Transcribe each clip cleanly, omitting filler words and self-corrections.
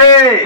वंदे।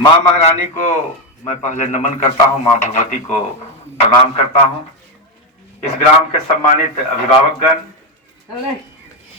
माँ महारानी को मैं पहले नमन करता हूँ, माँ भगवती को प्रणाम करता हूँ। इस ग्राम के सम्मानित अभिभावकगण,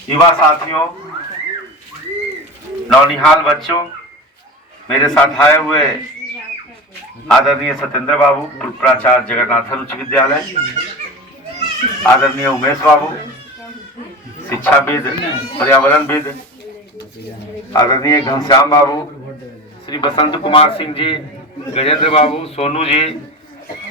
युवा साथियों, नौनिहाल बच्चों, मेरे साथ आए हुए आदरणीय सत्येंद्र बाबू, पूर्व प्राचार्य जगन्नाथन उच्च विद्यालय, आदरणीय उमेश बाबू, शिक्षाविद, पर्यावरणविद, आदरणीय घनश्याम बाबू, श्री बसंत कुमार सिंह जी, गजेंद्र बाबू, सोनू जी,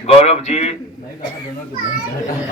गौरव जी,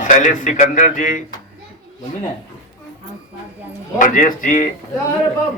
शैलेश सिकंदर जी, ब्रजेश जी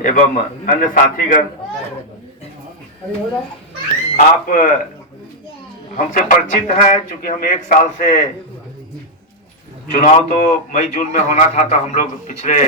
एवं अन्य साथीगण, आप हमसे परिचित हैं। चूंकि हम 1 साल से, चुनाव तो मई जून में होना था, तो हम लोग पिछले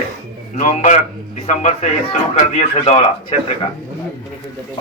नवंबर दिसंबर से ही शुरू कर दिए थे दौरा क्षेत्र का,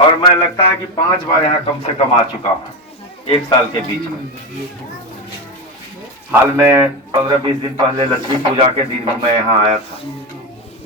और मैं लगता है कि 5 बार यहाँ कम से कम आ चुका हूँ 1 साल के बीच में। हाल में 15-20 दिन पहले लक्ष्मी पूजा के दिन भी मैं यहाँ आया था,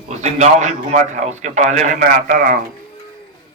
उस दिन गांव भी घूमा था, उसके पहले भी मैं आता रहा हूँ।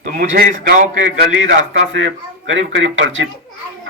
तो मुझे इस गांव के गली रास्ता से करीब करीब परिचित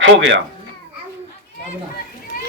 हो गया।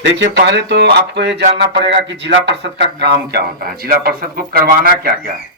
देखिए, पहले तो आपको ये जानना पड़ेगा कि जिला परिषद का काम क्या होता है, जिला परिषद को करवाना क्या क्या है।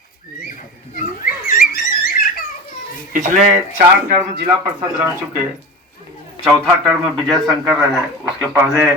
पिछले 4 टर्म जिला परिषद रह चुके, चौथा टर्म विजय शंकर रहे, उसके पहले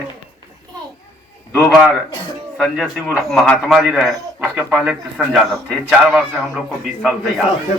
2 बार संजय सिंह उर्फ महात्मा जी रहे, उसके पहले कृष्ण यादव थे। 4 बार से हम लोग को 20 साल से याद है।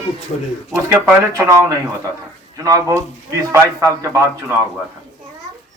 उसके पहले चुनाव नहीं होता था, चुनाव बहुत 20-22 साल के बाद चुनाव हुआ था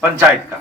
पंचायत का।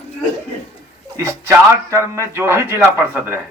इस 4 टर्म में जो भी जिला परिषद रहे,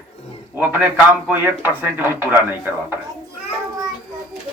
वो अपने काम को 1% भी पूरा नहीं करवा पाए।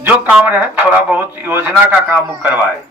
जो काम रहे, थोड़ा बहुत योजना का काम वो करवाए।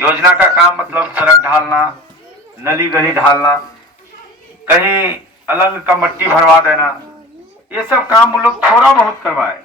योजना का काम मतलब सड़क ढालना, नली गली ढालना, कहीं अलग का मट्टी भरवा देना, ये सब काम वो लोग थोड़ा बहुत करवाए।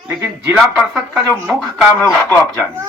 लेकिन जिला परिषद का जो मुख्य काम है उसको आप जानिए,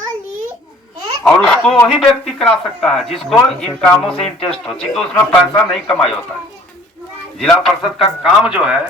और उसको वही व्यक्ति करा सकता है जिसको इन कामों से इंटरेस्ट हो, क्योंकि उसमें पैसा नहीं कमाई होता है। जिला परिषद का काम जो है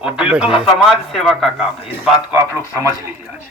वो बिल्कुल समाज सेवा का काम है। इस बात को आप लोग समझ लीजिए। आज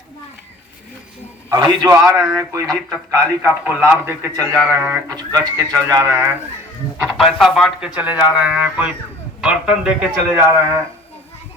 अभी जो आ रहे हैं, कोई भी तत्कालिक आपको लाभ दे के चल जा रहे हैं, कुछ गच के चल जा रहे हैं, कुछ पैसा बांट के चले जा रहे हैं, कोई बर्तन दे के चले जा रहे हैं,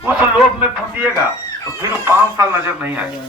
उस लोभ में फंसिएगा तो फिर 5 साल नजर नहीं आएगा।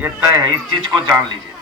ये तय है, इस चीज को जान लीजिए।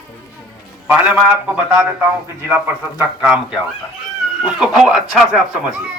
पहले मैं आपको बता देता हूं कि जिला परिषद का काम क्या होता है, उसको खूब अच्छा से आप समझिए।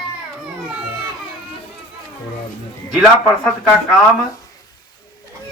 जिला परिषद का काम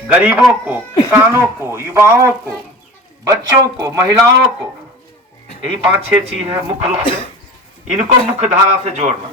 गरीबों को, किसानों को, युवाओं को, बच्चों को, महिलाओं को, यही 5-6 चीज है मुख्य रूप से, इनको मुख्य धारा से जोड़ना।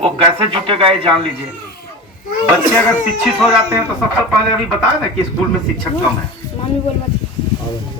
वो कैसे जुटेगा ये जान लीजिए। बच्चे अगर शिक्षित हो जाते हैं तो सबसे पहले अभी बताया ना कि स्कूल में शिक्षक कम है,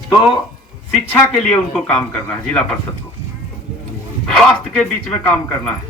तो शिक्षा के लिए उनको काम करना है। जिला परिषद को स्वास्थ्य के बीच में काम करना है।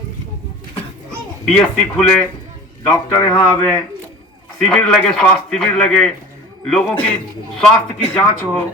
पीएचसी खुले, डॉक्टर यहाँ आवे, शिविर लगे, स्वास्थ्य शिविर लगे, लोगों की स्वास्थ्य की जांच हो,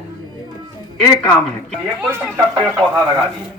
एक काम है। ये कोई चीज का पेड़ पौधा लगा दिए,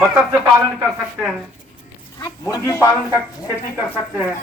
मत्स्य पालन कर सकते हैं, मुर्गी पालन का खेती कर सकते हैं,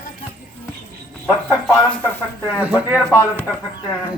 बत्तख पालन कर सकते हैं, बटेर पालन कर सकते हैं।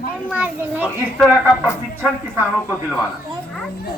तो इस तरह का प्रशिक्षण किसानों को दिलवाना।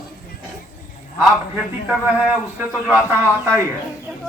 आप खेती कर रहे हैं, उससे तो जो आता है आता ही है।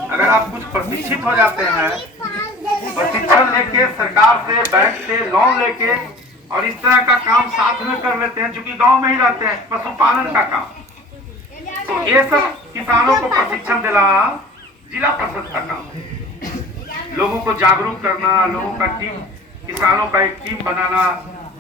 अगर आप कुछ प्रशिक्षित हो जाते हैं, प्रशिक्षण लेके सरकार से, बैंक से लोन लेके, और इस तरह का काम साथ में कर लेते हैं, चूंकि गांव में ही रहते हैं, पशुपालन का काम, तो ये सब किसानों को प्रशिक्षण दिलाना जिला परिषद का काम है। लोगों को जागरूक करना, लोगों का टीम, किसानों का एक टीम बनाना,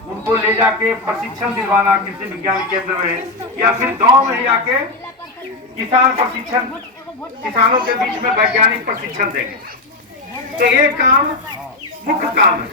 उनको ले जाके प्रशिक्षण दिलवाना कृषि विज्ञान केंद्र में, या फिर गांव में ही आके किसान प्रशिक्षण, किसानों के बीच में वैज्ञानिक प्रशिक्षण देंगे। तो ये काम मुख्य काम है,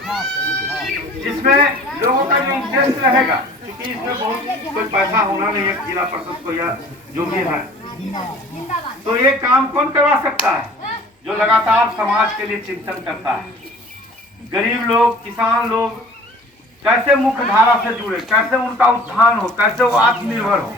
जिसमें लोगों का जो इंटरेस्ट रहेगा, क्योंकि इसमें बहुत कोई पैसा होना नहीं है जिला परिषद को या जो भी है। तो ये काम कौन करवा सकता है? जो लगातार समाज के लिए चिंतन करता है। गरीब लोग, किसान लोग कैसे मुख्य धारा से जुड़े, कैसे उनका उत्थान हो, कैसे वो आत्मनिर्भर हो।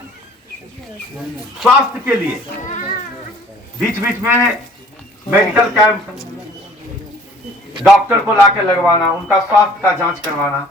स्वास्थ्य के लिए बीच बीच में मेडिकल कैंप, डॉक्टर को लाके लगवाना, उनका स्वास्थ्य का जांच करवाना,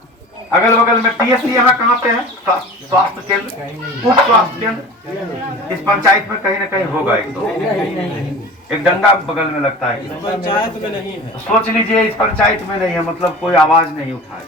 अगल बगल में पीएचसी यहाँ कहाँ पे है? स्वास्थ्य केंद्र, उप स्वास्थ्य केंद्र इस पंचायत में कहीं ना कहीं होगा। एक डंडा बगल में लगता है, पंचायत में नहीं है। सोच लीजिए इस पंचायत में नहीं है, मतलब कोई आवाज नहीं उठाए।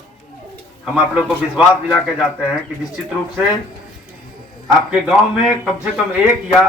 हम आप लोग को विश्वास दिला के जाते हैं कि निश्चित रूप से आपके गांव में कम से कम एक या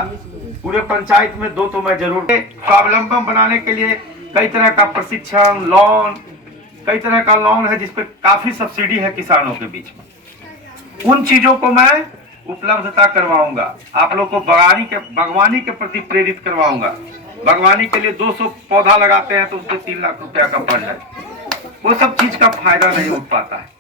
पूरे पंचायत में 2 तो मैं जरूर। स्वावलंबन बनाने के लिए कई तरह का प्रशिक्षण, लोन, कई तरह का लोन है जिसपे काफी सब्सिडी है किसानों के बीच में। उन चीजों को मैं उपलब्धता करवाऊंगा। आप लोग को बागवानी के प्रति प्रेरित करवाऊंगा। बागवानी के लिए 200 पौधा लगाते हैं तो उससे 3 लाख रुपया का फंड है। वो सब चीज का फायदा नहीं उठ पाता है।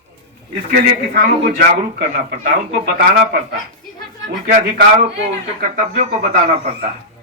इसके लिए किसानों को जागरूक करना पड़ता है, उनको बताना पड़ता है, उनके अधिकारों को, उनके कर्तव्यों को बताना पड़ता है।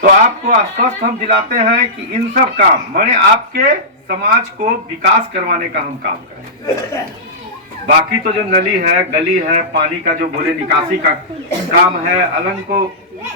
तो आपको आश्वस्त हम दिलाते हैं कि इन सब काम माने आपके समाज को विकास करवाने का हम काम करें। बाकी तो जो नली है, गली है, पानी का जो बोले निकासी का काम है, अलंग को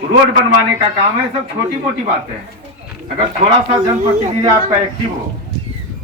रोड बनवाने का काम है, सब छोटी मोटी बातें हैं। अगर थोड़ा सा जनप्रतिनिधि आपका एक्टिव हो,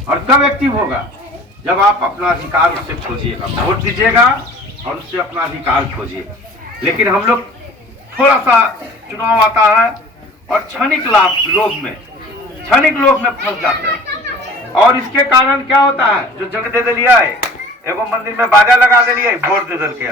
और कब एक्टिव होगा? जब आप अपना अधिकार उससे खोजिएगा, वोट दीजिएगा और उससे अपना अधिकार खोजिए। लेकिन हम लोग थोड़ा सा चुनाव आता है और क्षणिक लोभ में फंस जाते हैं। और इसके कारण क्या होता है? जो जग दे दिया है, एगो मंदिर में बाजा लगा दिया, वोट दे दिया,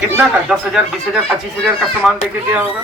कितना का 10,000, 20,000, 25,000 का सामान देके गया होगा।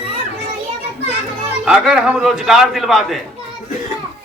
अगर हम रोजगार दिलवा दें,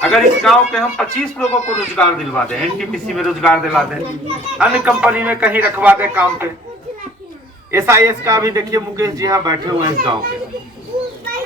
अगर इस गांव के हम 25 लोगों को रोजगार दिलवा दें, एनटीपीसी में रोजगार दिला दें, अन्य कंपनी में कहीं रखवा दें काम पे। SIS का भी देखिए, मुकेश जी यहाँ बैठे हुए हैं इस गांव के,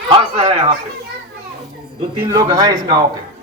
हर्ष है यहाँ पे, 2-3 लोग हैं इस गांव के।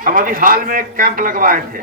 हम अभी हाल में एक कैंप लगवाए थे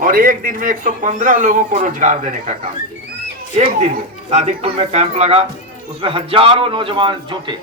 और एक दिन में 115 लोगों को रोजगार देने का काम किया। एक दिन में सादिकपुर में कैंप लगा, उसमें हजारों नौजवान जुटे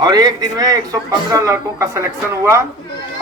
और एक दिन में 115 लड़कों का सिलेक्शन हुआ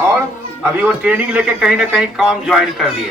और अभी वो ट्रेनिंग लेके कहीं ना कहीं काम ज्वाइन कर लिए।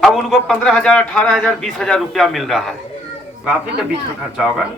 अब उनको 15,000, 18,000, 20,000 रुपया मिल रहा है। आप ही के बीच में खर्चा होगा,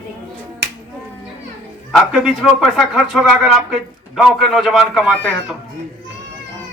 आपके बीच में वो पैसा खर्च होगा अगर आपके गांव के नौजवान कमाते हैं तो।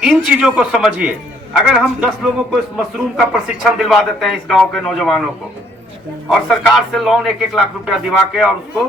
इन चीजों को समझिए। अगर हम 10 लोगों को इस मशरूम का प्रशिक्षण दिलवा देते हैं इस गांव के नौजवानों को, और सरकार से लोन 1-1 लाख रुपया दिवा के और उसको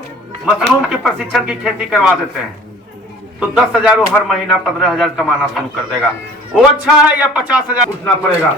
मशरूम के प्रशिक्षण की खेती करवा देते हैं, तो 10,000 हर महीना 15,000 कमाना शुरू कर देगा। वो अच्छा है या 50,000 उठना पड़ेगा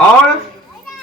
और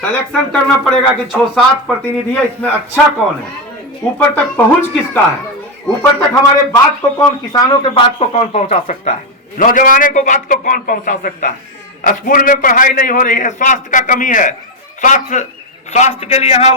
सिलेक्शन करना पड़ेगा कि 6-7 प्रतिनिधि है, इसमें अच्छा कौन है, ऊपर तक पहुंच किसका है, ऊपर तक हमारे बात को कौन, किसानों के बात को कौन पहुंचा सकता है, नौजवानों को बात को कौन पहुंचा सकता है। स्कूल में पढ़ाई नहीं हो रही है, स्वास्थ्य का कमी है, स्वास्थ्य के लिए यहाँ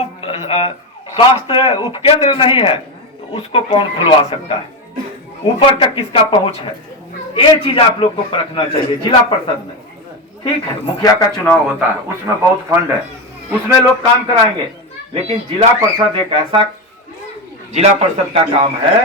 स्वास्थ्य उपकेंद्र नहीं है, तो उसको कौन खुलवा सकता है, ऊपर तक किसका पहुंच है। ये चीज आप लोग को परखना चाहिए। जिला परिषद में ठीक है, मुखिया का चुनाव होता है, उसमें बहुत फंड है, उसमें लोग काम कराएंगे, लेकिन जिला परिषद एक ऐसा जिला परिषद का काम है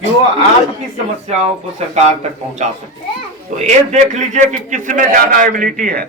कि वो आपकी समस्याओं को सरकार तक पहुंचा सके। तो ये देख लीजिए कि किसमें ज्यादा एबिलिटी है,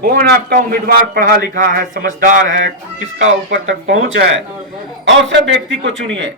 कौन आपका उम्मीदवार पढ़ा लिखा है, समझदार है, किसका ऊपर तक पहुंच है, और सब व्यक्ति को चुनिए,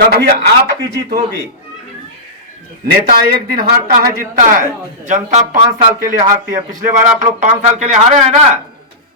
तभी आपकी जीत होगी। नेता एक दिन हारता है, जीतता है, जनता 5 साल के लिए हारती है। पिछले बार आप लोग 5 साल के लिए हारे हैं ना,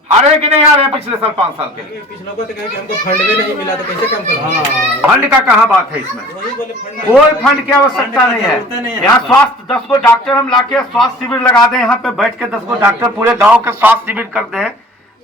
हारे कि नहीं हारे हैं पिछले साल 5 साल के लिए? पिछले को तो कहे कि हमको फंड भी नहीं मिला तो कैसे काम करें? फंड का कहाँ बात है इसमें? कोई फंड की आवश्यकता नहीं है। यहाँ स्वास्थ्य 10 को डॉक्टर हम लाके स्वास्थ्य शिविर लगा दें, यहाँ पे बैठ के 10 को डॉक्टर पूरे गांव के स्वास्थ्य शिविर कर दें,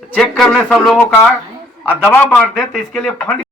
चेक कर ले सब लोगों का और दवा बांट दे, तो इसके लिए फंड